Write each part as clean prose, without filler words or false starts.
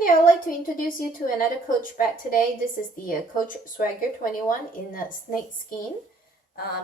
there, I'd like to introduce you to another Coach bag today. This is the Coach Swagger 21 in snake skin.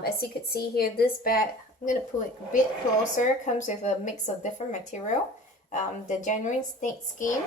As you can see here, this bag, I'm going to put it a bit closer, comes with a mix of different material. The genuine snake skin,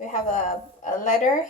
we have a leather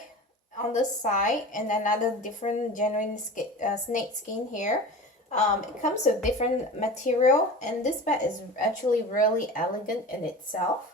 on the side and another different genuine snake skin here. It comes with different material, and this bag is actually really elegant in itself.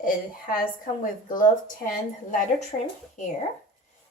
It has come with glove tan leather trim here,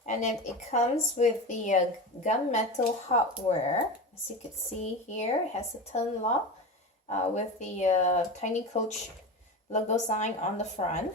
and then it comes with the gunmetal hardware. As you can see here, it has a turn lock with the Tiny Coach logo sign on the front,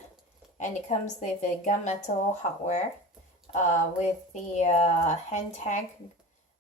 and it comes with the gunmetal hardware with the hand tag,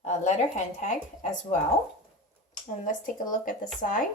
leather hand tag as well. And let's take a look at the side,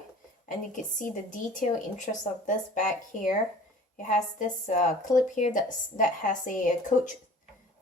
and you can see the detail interest of this bag here. It has this clip here that has a Coach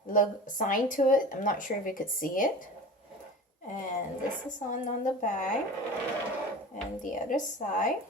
logo sign to it. I'm not sure if you could see it. And this is on the bag, and the other side.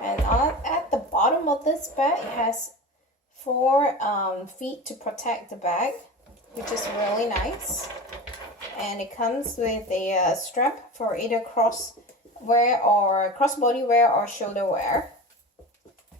And at the bottom of this bag, it has 4 feet to protect the bag, which is really nice. And it comes with a strap for either crossbody wear or shoulder wear.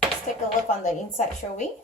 Let's take a look on the inside, shall we?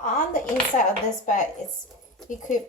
On the inside of this bag, you could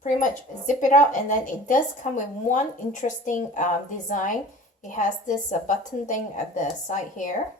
pretty much zip it out, and then it does come with one interesting design. It has this button thing at the side here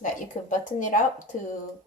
that you could button it up to,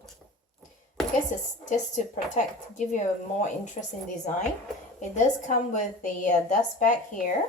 I guess it's just to protect, give you a more interesting design. It does come with the dust bag here.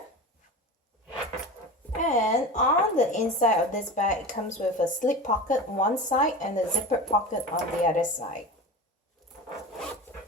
And on the inside of this bag, it comes with a slip pocket on one side and a zipper pocket on the other side.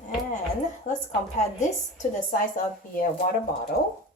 And let's compare this to the size of the water bottle.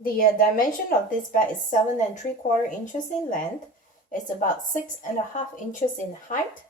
The dimension of this bag is 7 3/4 inches in length. It's about 6.5 inches in height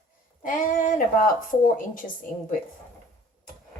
and about 4 inches in width.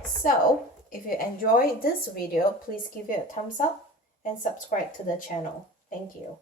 So, if you enjoyed this video, please give it a thumbs up and subscribe to the channel. Thank you.